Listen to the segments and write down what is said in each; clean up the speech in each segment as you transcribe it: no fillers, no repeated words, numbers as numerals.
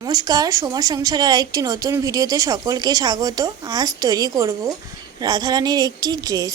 নমস্কার, সোমা সংসারের আরেকটি নতুন ভিডিওতে সকলকে স্বাগত। আজ তৈরি করব রাধারানীর একটি ড্রেস।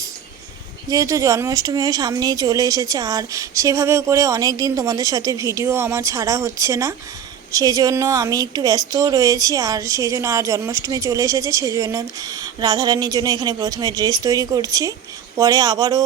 যেহেতু জন্মাষ্টমীও সামনেই চলে এসেছে, আর সেভাবে করে অনেক দিন তোমাদের সাথে ভিডিও আমার ছাড়া হচ্ছে না, সেই জন্য আমি একটু ব্যস্তও রয়েছি। আর সেই জন্য আর জন্মাষ্টমী চলে এসেছে, সেই জন্য রাধারানীর জন্য এখানে প্রথমে ড্রেস তৈরি করছি। পরে আবারও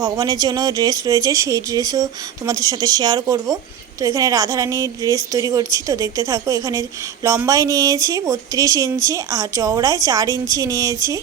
ভগবানের জন্য ড্রেস রয়েছে, সেই ড্রেসও তোমাদের সাথে শেয়ার করব। তো এখানে রাধারানীর ড্রেস তৈরি করছি, তো দেখতে থাকো। এখানে লম্বায় নিয়েছি 32 ইঞ্চি আর চওড়ায় 4 ইঞ্চি নিয়েছি।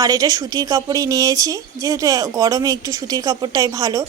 আর এটা সুতির কাপড়ই নিয়েছি, যেহেতু গরমে একটু সুতির কাপড়টাই ভালো,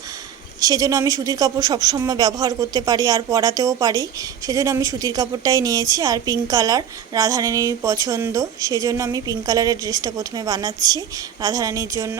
সেজন্য আমি সুতির কাপড় সবসময় ব্যবহার করতে পারি আর পরাতেও পারি, সেজন্য আমি সুতির কাপড়টাই নিয়েছি। আর পিঙ্ক কালার রাধারানীর পছন্দ, সেজন্য আমি পিঙ্ক কালারের ড্রেসটা প্রথমে বানাচ্ছি রাধারানীর জন্য।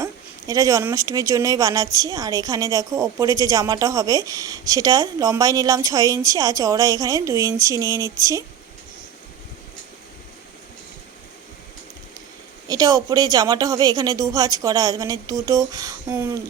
এটা জন্মাষ্টমীর জন্যই বানাচ্ছি। আর এখানে দেখো, ওপরে যে জামাটা হবে সেটা লম্বায় নিলাম 6 ইঞ্চি আর চওড়া এখানে 2 ইঞ্চি নিয়ে নিচ্ছি। এটা ওপরে জামাটা হবে, এখানে দুভাঁজ করা, মানে দুটো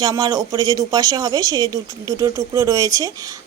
জামার ওপরে যে দুপাশে হবে সে দুটো টুকরো রয়েছে।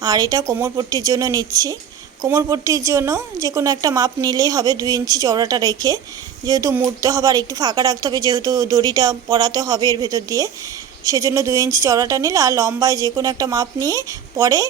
আর এটা কোমরপট্টির জন্য নিচ্ছি। কোমরপট্টির জন্য যে কোনো একটা মাপ নিলেই হবে, 2 ইঞ্চি চওড়াটা রেখে, যেহেতু মুড়তে হবে আর একটু ফাঁকা রাখতে হবে, যেহেতু দড়িটা পরাতে হবে এর ভেতর দিয়ে, সেজন্য 2 ইঞ্চি চওড়াটা নিলে, আর লম্বায় যে কোনো একটা মাপ নিয়ে পরে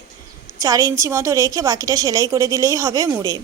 4 ইঞ্চি মতো রেখে বাকিটা সেলাই করে দিলেই হবে মুড়ে।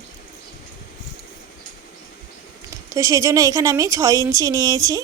তো সেই জন্য এখানে আমি 6 ইঞ্চি নিয়েছি।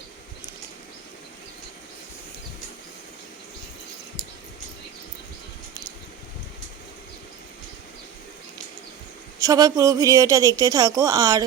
সবাই পুরো ভিডিওটা দেখতে থাকো, আর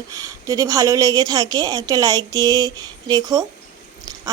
যদি ভালো লেগে থাকে একটা লাইক দিয়ে রেখো।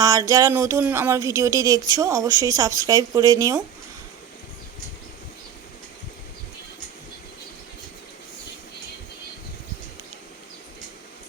আর যারা নতুন আমার ভিডিওটি দেখছো অবশ্যই সাবস্ক্রাইব করে নিও।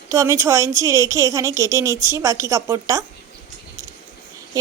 তো আমি 6 ইঞ্চি রেখে এখানে কেটে নিচ্ছি বাকি কাপড়টা।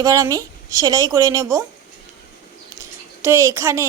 এবার আমি সেলাই করে নেব। তো এখানে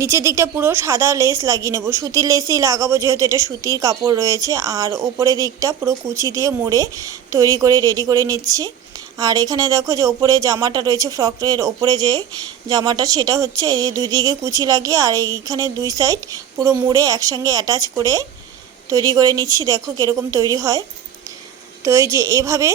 নিচের দিকটা পুরো সাদা লেস লাগিয়ে নেব, সুতির লেসই লাগাবো যেহেতু এটা সুতির কাপড় রয়েছে। আর ওপরের দিকটা পুরো কুচি দিয়ে মুড়ে তৈরি করে রেডি করে নিচ্ছি। আর এখানে দেখো যে ওপরে জামাটা রয়েছে, ফ্রকের ওপরে যে জামাটা, সেটা হচ্ছে এই দুই দিকে কুচি লাগিয়ে আর এইখানে দুই সাইড পুরো মুড়ে একসঙ্গে অ্যাটাচ করে তৈরি করে নিচ্ছি। দেখো কীরকম তৈরি হয়। তো এই যে এভাবে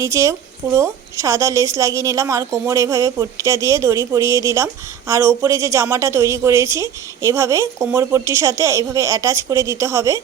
নিচে পুরো সাদা লেস লাগিয়ে নিলাম, আর কোমর এভাবে পট্টিটা দিয়ে দড়ি পরিয়ে দিলাম। আর ওপরে যে জামাটা তৈরি করেছি এভাবে কোমর পট্টির সাথে এভাবে অ্যাটাচ করে দিতে হবে,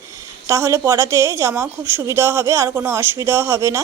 তাহলে পরাতে জামা খুব সুবিধা হবে আর কোনো অসুবিধাও হবে না।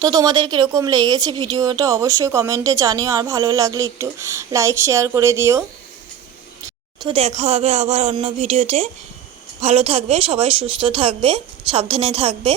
তো তোমাদের কীরকম লেগেছে ভিডিওটা অবশ্যই কমেন্টে জানিও, আর ভালো লাগলে একটু লাইক শেয়ার করে দিও। তো দেখা হবে আবার অন্য ভিডিওতে। ভালো থাকবে সবাই, সুস্থ থাকবে, সাবধানে থাকবে।